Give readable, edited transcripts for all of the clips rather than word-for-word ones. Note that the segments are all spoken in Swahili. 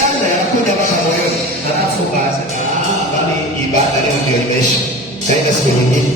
yale yanakuja mpaka moyoni, halafu basi bali ibada leo ndio imeisha, kaenda siku nyingine.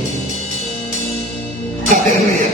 Haleluya!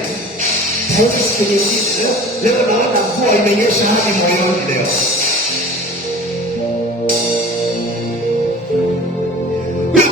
Kaenda siku nyingine. Leo naona mvua imenyesha hadi moyoni leo.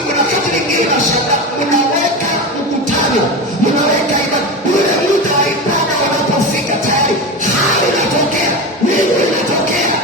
Kuna kitu kingine nashangaa, unaweka mkutano, unaweka ibada, ule muda wa ibada unapofika tayari hali inatokea, nini inatokea,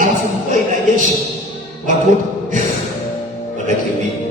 alafu mvua inanyesha, watu wanakimbia.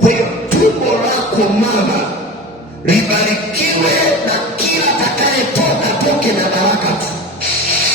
Kwa hiyo tumbo lako mama libarikiwe, na kila atakayetoka toke na baraka,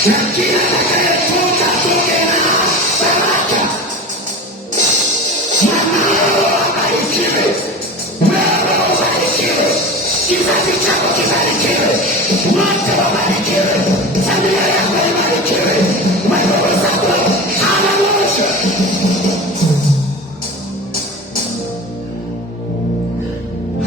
na kila atakayetoka toke na baraka. Mwanao abarikiwe, wewe ubarikiwe, kizazi chako kibarikiwe, wote wabarikiwe, familia yako ibarikiwe, wewe zako. Haleluya!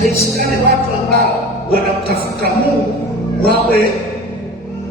Haisikani watu ambao wanamtafuta Mungu wawe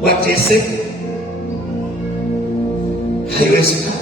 wateseke. Haiwezekani.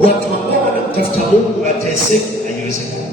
Watu ambao wanamtafuta Mungu wateseke, haiwezekani.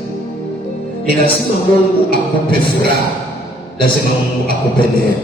Ni lazima Mungu akupe furaha, lazima Mungu akupe neema,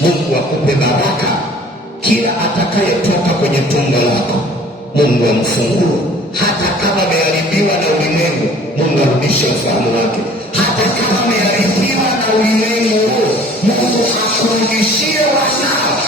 Mungu akupe baraka. Kila atakayetoka kwenye tumbo lako Mungu amfungue. Hata kama ameharibiwa na ulimwengu, Mungu arudishe ufahamu wake. Hata kama ameharibiwa na ulimwengu huo, Mungu akurudishie wanao.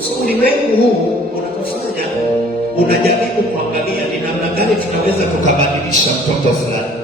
So ulimwengu huu unapofanya, unajaribu kuangalia ni namna gani tunaweza tukabadilisha mtoto fulani,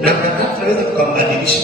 namna gani tunaweza tukambadilisha.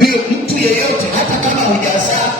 Hiyo mtu yeyote, hata kama hujazaa,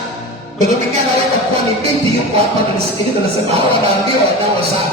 kwa sababu mwingine anaweza kuwa ni binti yuko hapa ananisikiliza, nasema hao wanaambiwa wanaozaa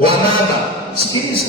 wamama. Sikiliza,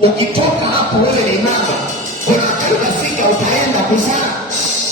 ukitoka hapo wewe ni mama, kuna wakati unafika utaenda kuzaa.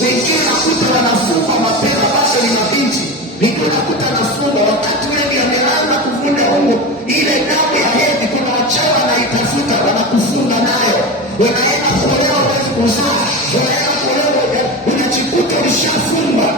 Wengine nakuta wanafunga mapema, basi ni mabinti, wengine nakuta wanafunga wakati wewe ameanza kuvunda huko, ile damu ya hedhi, kuna wachawi wanaitafuta, wanakufunga nayo, wanaenda kuolewa, huwezi kuzaa, wanaenda kuolewa, unajikuta ulishafunga.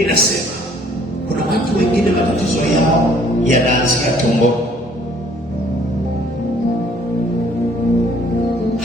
Inasema kuna watu wengine matatizo yao yanaanzia tumbo.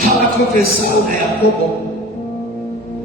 Hawa watoto Esau na Yakobo,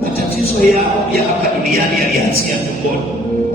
matatizo yao ya hapa duniani yalianzia tumboni.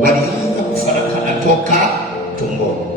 Walianza kufarakana toka tumboni.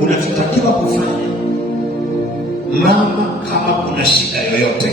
Unachotakiwa kufanya mama, kama kuna shida yoyote,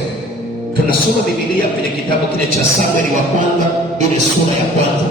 tunasoma Biblia kwenye kitabu kile cha Samueli wa kwanza, ile sura ya kwanza,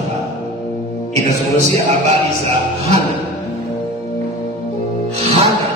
inazungumzia habari za Hana. Hana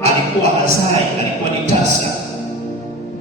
alikuwa hazai, alikuwa ni tasa.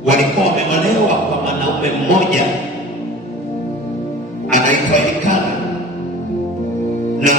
Walikuwa wameolewa kwa mwanaume mmoja anaitwa Elikana, na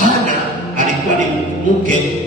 Hana alikuwa ni mke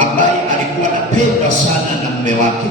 ambaye alikuwa anapendwa sana na mume wake,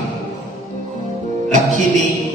lakini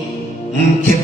mke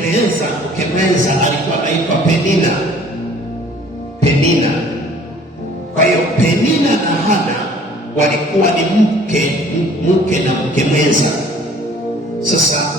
mwenza alikuwa anaitwa Penina. Kwa hiyo Penina na Hana walikuwa ni mke na mke mwenza. Sasa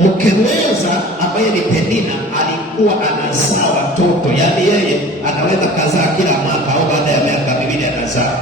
mke mwenza ambaye ni Penina alikuwa anazaa watoto, yaani yeye anaweza kazaa kila mwaka au baada ya miaka miwili anazaa,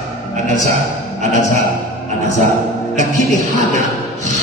lakini Hana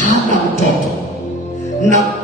hana mtoto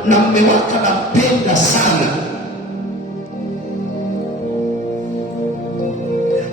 na mume wake anampenda sana.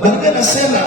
Biblia inasema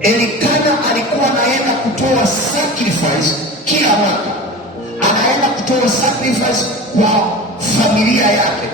Elikana alikuwa anaenda kutoa sacrifice kila mwaka, anaenda kutoa sacrifice kwa familia yake.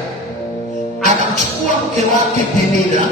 Anamchukua mke wake Penina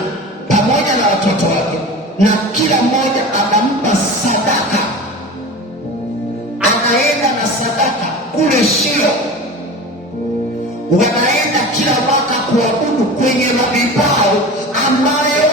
pamoja na watoto wake, na kila mmoja anampa sadaka. Anaenda na sadaka kule Shilo, wanaenda kila mwaka kuabudu kwenye madhabahu ambayo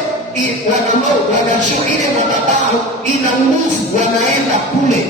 wanajua ile madhabahu ina nguvu, wanaenda kule,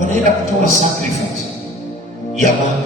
wanaenda kutoa sacrifice ya mwana.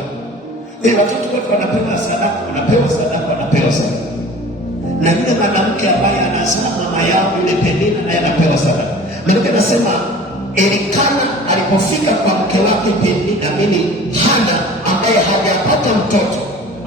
Watoto wetu wanapewa sadaka, wanapewa sadaka, wanapewa sadaka. Na yule mwanamke ambaye anazaa mama yao yule Penina, naye anapewa sadaka. Maana nasema Elikana alipofika kwa mke wake Penina, Hana, ambaye hajapata mtoto,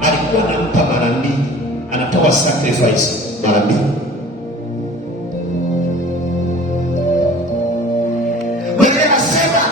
alikuwa anampa mara mbili, anatoa sacrifice mara mbili. Wewe nasema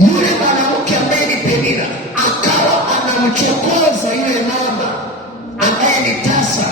yule mwanamke ambaye ni Penina akawa anamchokoza yule mama ambaye ni tasa.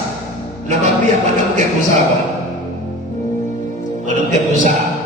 Namwambia mwanamke kuzaa, mwanamke kuzaa.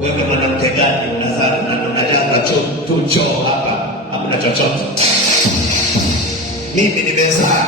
Wewe mwanamke gani unazaa unajaza choo hapa, hamna chochote. Mimi nimezaa.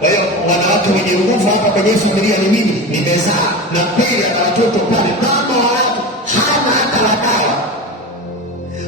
Kwa hiyo wanawake wenye nguvu hapa kwenye familia ni mimi, nimezaa na kweli ana watoto pale. Mama wa watu hana hata la dawa.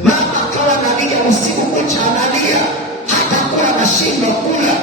Mama akawa analia usiku kucha, analia hata kula mashindwa kula.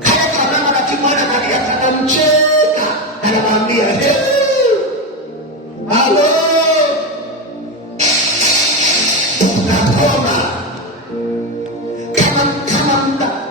Kaya kwa mama na kimwana analia, kanamcheka, anamwambia halo, nakoma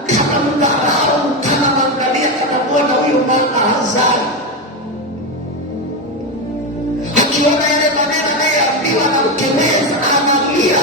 kama mdharau, kama mwangalia, kama mwana huyu mama hazai. Akiona yale maneno anayeambiwa na mkemeza, analia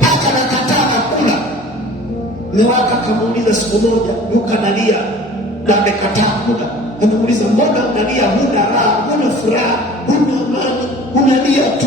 hata nakataa na kula. Mewaka kamuuliza siku moja, Luka analia na amekataa kula. Anamuuliza, mbona unalia? Huna raha, huna furaha, huna amani, unalia tu.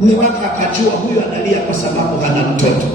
Mume wake akajua huyu analia kwa sababu hana mtoto.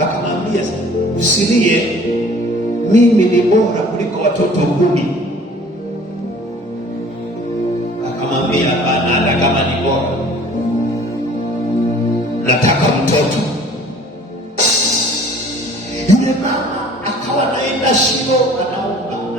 Akamwambia, usilie, mimi ni bora kuliko watoto 10. Akamwambia, hapana, hata kama ni bora, nataka mtoto. Yule mama akawa anaenda Shilo,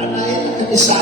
anaenda kanisani.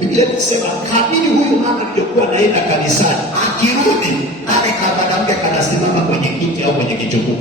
Biblia inasema kadiri huyu mama alikuwa anaenda kanisani, akirudi ale kama mwanamke kanasimama kwenye kiti au kwenye kichuguu,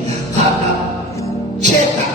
anacheka.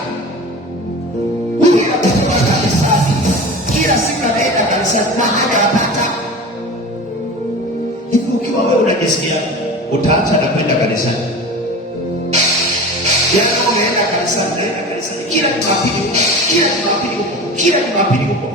Huyu anatoka kanisani kila siku, anaenda kanisani na hajapata. Hivi ukiwa wewe unajisikia utaacha na kwenda kanisani? Yana unaenda kanisani, kila Jumapili huko,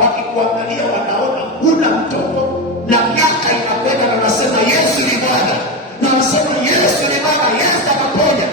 wakikuangalia wanaona huna mtoto, na miaka inakwenda na nasema Yesu ni Bwana, na nasema Yesu ni Bwana, Yesu anaponya.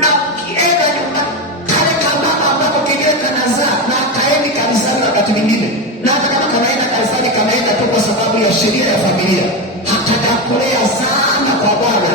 Na ukienda nyumbani, kale kama ambapo kigeka nazaa na kaendi kanisani wakati mwingine, na hata kama kanaenda kanisani kanaenda tu kwa sababu ya sheria ya familia, hatakakolea sana kwa Bwana,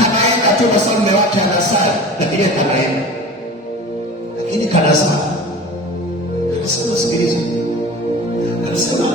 kanaenda tu kwa sababu mume wake anasali, lakini kanaenda, lakini kanazaa. Kanasema, sikiliza, kanasema,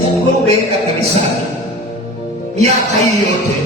yaani wewe umeenda kanisani miaka hii yote,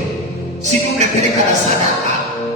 si umepeleka na sadaka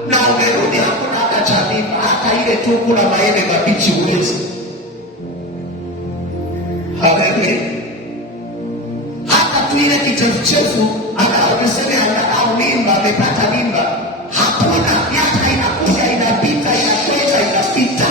na umerudi, hakuna hata cha mimba, hata ile tu kula maembe mabichi uwezi. Haleluya. Hata tu ile kichefuchefu anaosema anao mimba, amepata mimba, hakuna. Miaka inakuja inapita, inakwenda inapita.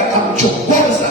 Akamchokoza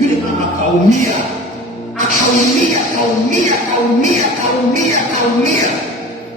yule mama, akaumia.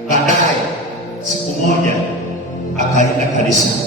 Baadaye siku moja akaenda kanisani.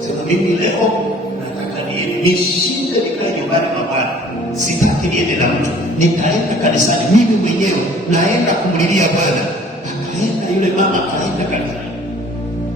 Sema, mimi leo nataka nishinde, nikae nyumbani mwa Bwana, sitaki niende na mtu, nitaenda kanisani mimi mwenyewe, naenda kumlilia Bwana. Akaenda yule mama, akaenda kanisani,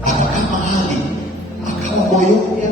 akakaa mahali, akawa moyoni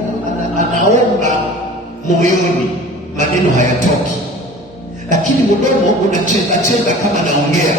anaomba, moyoni maneno hayatoki, lakini mdomo unacheza kama naongea,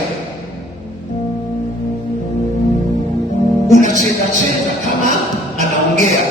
unacheza kama anaongea.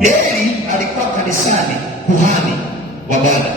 Eli alikuwa kanisani, kuhani wa Bwana,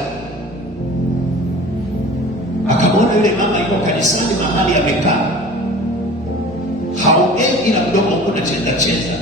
akamwona yule mama yuko kanisani mahali amekaa, haongei ila mdomo unacheza.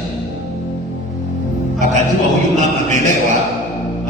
Akajua huyu mama amelewa,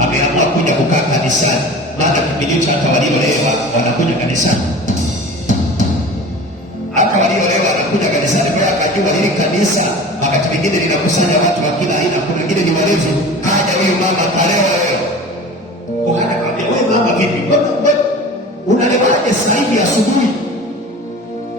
ameamua kuja kukaa kanisani, maana kipindi cha hata waliolewa wanakuja kanisani. Hata waliolewa wanakuja kanisani. inatakiwa hili kanisa wakati mwingine linakusanya watu wa kila aina. Kuna wengine ni walezi, kaja huyu mama kalewa leo. Unakwambia wewe mama vipi? Unalewaje saa hivi asubuhi?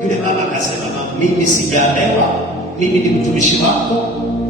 Yule mama akasema mimi sijalewa, mimi ni mtumishi wako,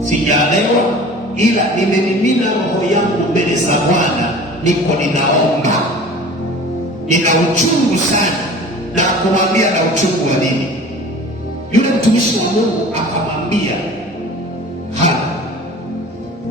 sijalewa, ila nimemimina roho yangu mbele za Bwana, niko ninaomba, nina uchungu sana. Na kumwambia na uchungu wa nini? Yule mtumishi wa Mungu akamwambia,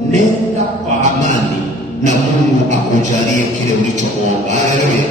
nenda kwa amani na Mungu akujalie kile ulichomuomba. Haleluya.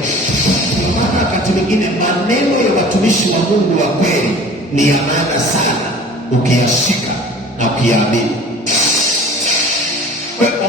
Kwa maana wakati mwingine maneno ya watumishi wa Mungu wa kweli ni ya maana sana ukiyashika na ukiyaamini.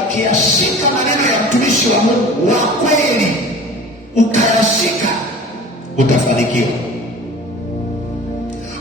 Ukiyashika maneno ya mtumishi wa Mungu wa kweli ukayashika, utafanikiwa.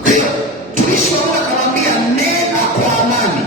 Kwa hiyo mtumishi wa Mungu akamwambia, nenda kwa amani,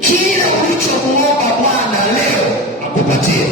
kile ulichomuomba Bwana leo akupatie.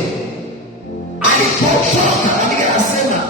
Alipotoka anasema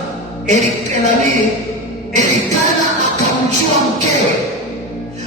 Elikana akamjua mkewe,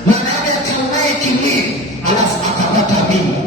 maana akae kimwili, alafu akapata mimba.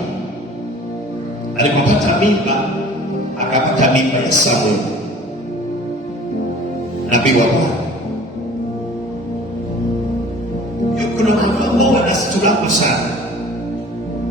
Alipopata mimba, akapata mimba ya Samuel, nabii wa Bwana. Kuna watu ambao wanasitulako sana,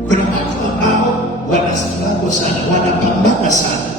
kuna watu ambao wanasitulako sana, wanapambana sana,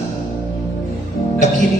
lakini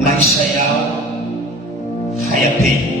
maisha yao hayapei.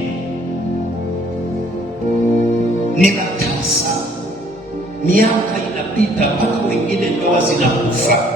Ni matasa, miaka inapita mpaka wengine ndoa zinakufa.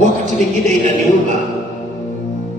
Wakati mwingine inaniuma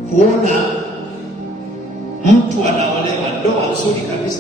kuona mtu anaolewa ndoa nzuri kabisa,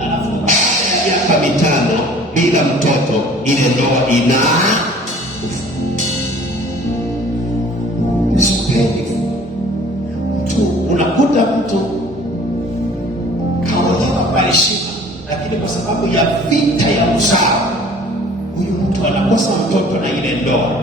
alafu baada ya miaka 5 bila mtoto, ile ndoa inakufa. Unakuta mtu kaolewa kwa heshima, lakini kwa sababu ya vita ya uzao, huyu mtu anakosa mtoto na ile ndoa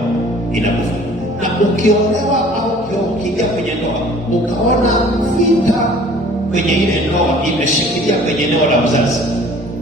inakufa. Na ukiolewa au ukiingia kwenye ndoa ukaona vita kwenye ile ndoa imeshikilia kwenye eneo la uzazi,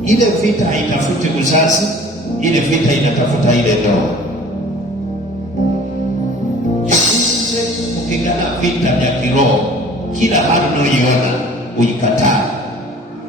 ile vita haitafuti uzazi, ile vita inatafuta ile ndoa. Kupigana vita vya kiroho, kila hali unayoiona uikatae.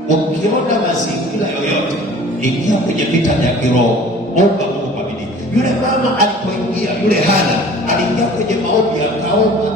Ukiona mazingira yoyote, ingia kwenye vita vya kiroho, omba Mungu kwa bidii. Yule mama alipoingia, yule Hana aliingia kwenye maombi, akaomba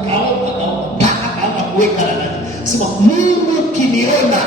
mpaka akaanza kuweka na nani, sema Mungu ukiniona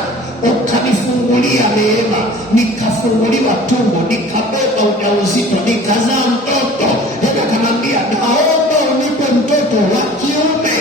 ukanifungulia neema, nikafunguliwa tumbo, nikabeba ujauzito, nikazaa mtoto. Ndio akamwambia, naomba unipe mtoto wa kiume.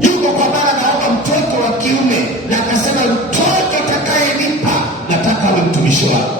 Yuko kwa Bwana, naomba mtoto wa kiume, na akasema mtoto atakayenipa nataka awe mtumishi wako.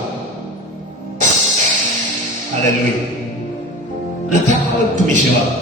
Haleluya. Nataka awe mtumishi wako.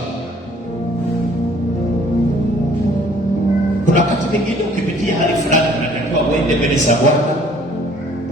Kuna wakati mwingine ukipitia hali fulani, unatakiwa uende mbele za Bwana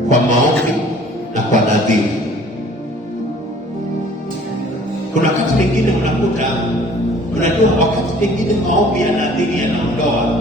kwa maombi na kwa nadhiri. Kuna wakati mwingine unakuta, unajua wakati mwingine maombi ya nadhiri yanaondoa,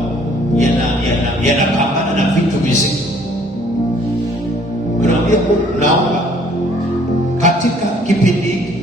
yanapambana na vitu vizito. Unaambia Mungu, naomba katika kipindi hiki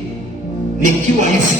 nikiwa hivi,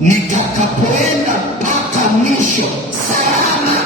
nitakapoenda mpaka mwisho salama,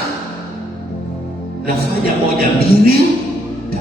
nafanya 1, 2, 3.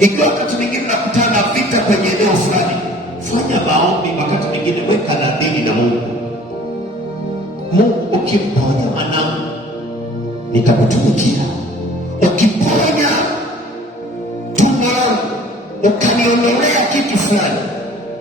Ikiwa wakati mwingine nakutana vita kwenye eneo fulani, fanya maombi. Wakati mwingine weka nadhiri na Mungu. Mungu, ukiponya mwanangu nitakutumikia. Ukiponya tumbo langu, ukaniondolea kitu fulani,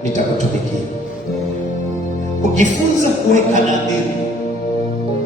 nitakutumikia. Ukifunza kuweka nadhiri,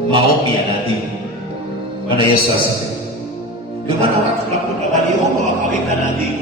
maombi ya nadhiri. Bwana Yesu asifiwe. Ndio maana watu waliomba wakaweka nadhiri,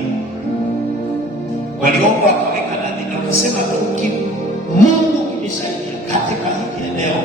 waliomba wakaweka nadhiri, na kusema tu, Mungu ukinisaidia katika hili eneo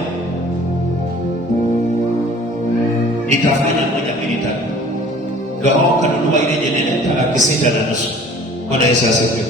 nitafanya 1, 2, 3. Ndio kanunua ile jenereta 6,500. Bwana Yesu asifiwe.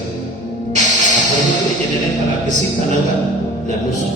Akanunua ile jenereta 6,500.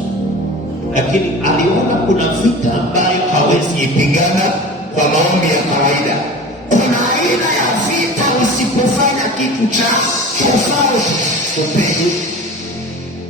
lakini aliona kuna vita ambayo hawezi ipigana kwa maombi ya kawaida. Kuna aina ya vita usipofanya kitu cha tofauti upenye.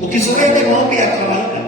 Ukizoea maombi ya kawaida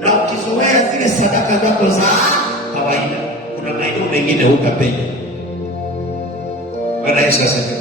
na ukizoea zile sadaka zako za kawaida, kuna maeneo mengine hutapenya. Bwana Yesu asifiwe.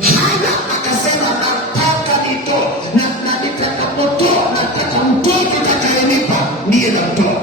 Hana akasema nataka nitoe, na nitakapotoa nataka mtoto atakayenipa ndiye namtoa.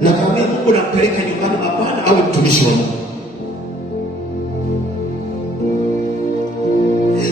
Na kama Mungu nampeleka nyumbani hapana au mtumishi wa Mungu.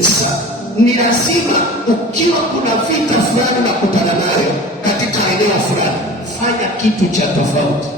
Sasa ni lazima ukiwa kuna vita fulani na kutana nayo katika eneo fulani, fanya kitu cha tofauti.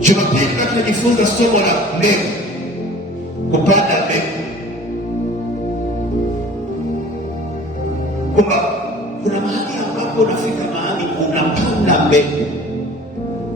Jumapili tunajifunza somo la mbegu, kupanda mbegu. Kuna mahali ambapo unafika mahali unapanda mbegu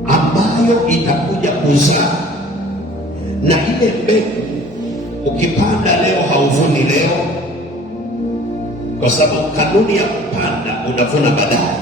ambayo itakuja kuzaa, na ile mbegu ukipanda leo hauvuni leo, kwa sababu kanuni ya kupanda unavuna baadaye.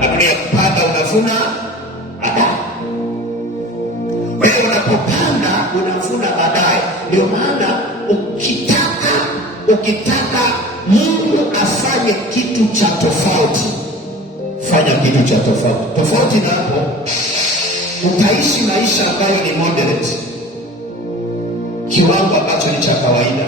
Kanuni ya kupanda unavuna baadaye. Wewe unapopanda unavuna baadaye. Ndio maana ukitaka Mungu afanye kitu cha tofauti, fanya kitu cha tofauti. Tofauti na hapo utaishi maisha ambayo ni moderate, kiwango ambacho ni cha kawaida,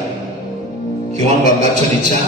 kiwango ambacho ni cha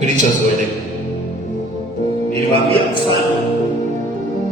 kilichozoeleka. Niliwaambia mfano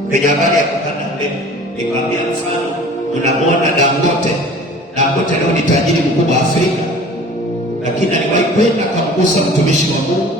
kwenye habari ya kupanda mbegu. Niliwaambia mfano, unamwona Dangote. Dangote leo ni tajiri mkubwa Afrika, lakini aliwahi kwenda akamgusa mtumishi wa Mungu,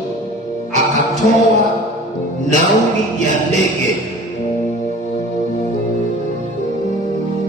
akatoa nauli ya ndege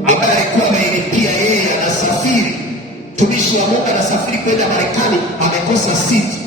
ambayo alikuwa ameilipia yeye, anasafiri. Mtumishi wa Mungu anasafiri kwenda Marekani, amekosa siti.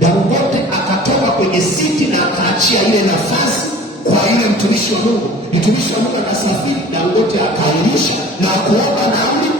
Dangote akatoka kwenye siti na akaachia ile nafasi kwa ile mtumishi wa Mungu. Mtumishi wa Mungu anasafiri, Dangote akailisha na kuomba nauli.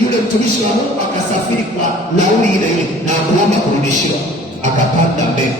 Yule mtumishi wa Mungu akasafiri kwa nauli ile ile na kuomba kurudishiwa, akapanda mbegu.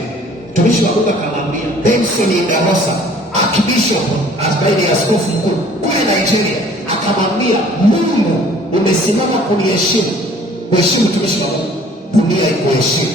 Mtumishi wa Mungu akamwambia Benson Idahosa, Archbishop ambaye ni askofu mkuu kule Nigeria, akamwambia Mungu umesimama kuniheshimu, kuheshimu mtumishi wa Mungu, dunia ikuheshimu.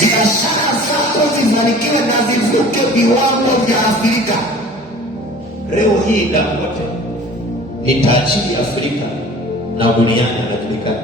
Biashara zako zifanikiwe na zivuke viwango vya Afrika. Leo hii Dangote ni tajiri Afrika na duniani anajulikana.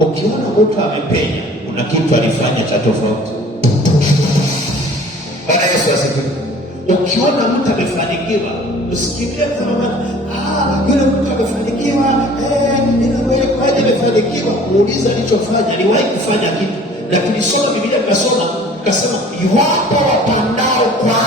Ukiona mtu amepenya, kuna kitu alifanya cha tofauti. Bwana Yesu asifiwe. Ukiona mtu amefanikiwa, usikimbie kama yule mtu amefanikiwa, kwaje amefanikiwa? Muulize alichofanya. Aliwahi kufanya kitu, lakini soma Biblia kasema iwapo wapandao kwa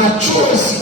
machozi,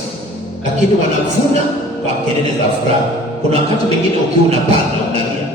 lakini wanavuna kwa kelele za furaha. Kuna wakati mwingine ukiwa unapanda unalia,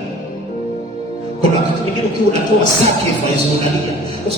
kuna wakati mwingine ukiwa unatoa sacrifice unalia.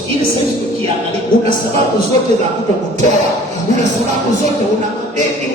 Ile sasa tukiangalia, una sababu zote za kutokutoa, una sababu zote, una madeni,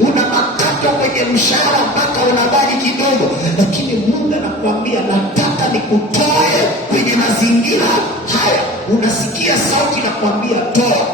una makato kwenye mshahara mpaka unabaki kidogo, lakini Mungu anakuambia nataka nikutoe kwenye mazingira haya. Unasikia sauti inakwambia toa,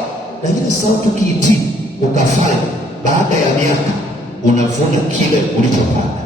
lakini sauti ukiitii ukafanya, baada ya miaka unavuna kile ulichopanda.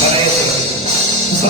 Bwana Yesu. Sasa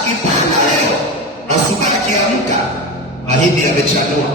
akipanda leo, asubuhi akiamka, mahindi yamechanua.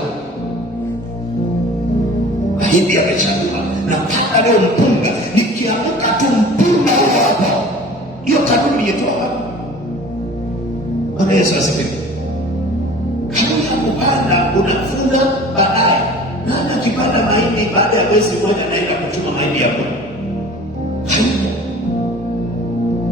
Mahindi yamechanua. Na panda leo mpunga, nikiamka tu mpunga huo hapo. Hiyo kanuni ilitoa wapi? Bwana Yesu asifiwe. Kanuni ya kupanda unavuna baadaye. Nani akipanda mahindi baada ya mwezi mmoja anaenda kuchuma mahindi yako?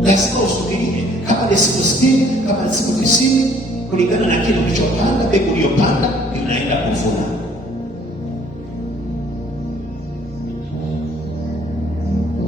Lazima usubirie kama ni siku 60, kama ni siku 90, kulingana na kile ulichopanda, mbegu uliyopanda unaenda kuvuna.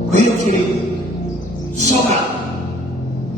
Kwa hiyo soma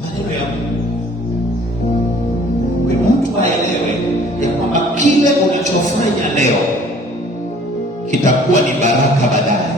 maneno ya Mungu, mtu aelewe ya kwamba kile unachofanya leo kitakuwa ni baraka baadaye.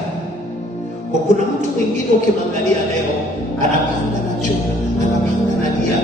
Kwa kuna mtu mwingine ukimwangalia leo anapanga na chuma, anapanga na nia,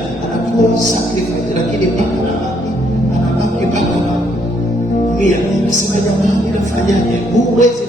sacrifice, lakini anabaki bado mia. Nasema jamani, nafanyaje? Huwezi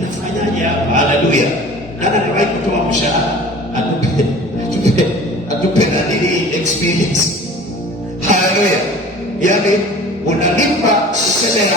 nafanyaje hapa? Haleluya! Nani anawahi kutoa mshahara atupe na nini experience? Haleluya! Yaani unalipa tuseme $500,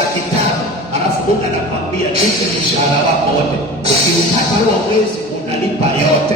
alafu Mungu anakwambia nipe mshahara wako wote. Ukipata huo mwezi unalipa yote,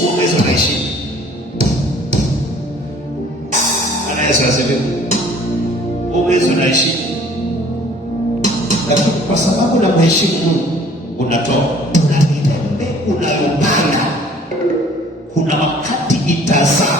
huo mwezi unaishi. Yesu asifiwe. Huo mwezi unaishi, lakini kwa sababu na mheshimu Mungu unatoa. Na ile mbegu unayopanda kuna wakati itazaa,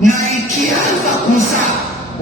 na ikianza kuzaa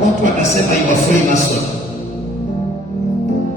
watu wanasema you are Freemason.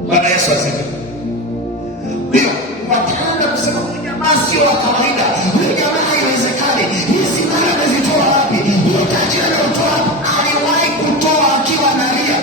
Bwana Yesu asifiwe. Hiyo wataanza kusema jamaa sio wa kawaida, huyu jamaa haiwezekani, hizi mara amezitoa wapi? Huyu tajiri anatoa, aliwahi kutoa akiwa analia.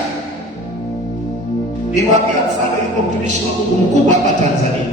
Niwaambia mfano, yuko mtumishi wa Mungu mkubwa hapa Tanzania.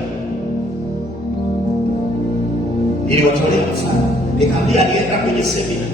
Niliwatolea mfano, nikamwambia alienda kwenye semina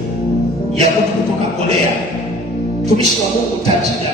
ya mtu kutoka Korea, mtumishi wa Mungu tajiri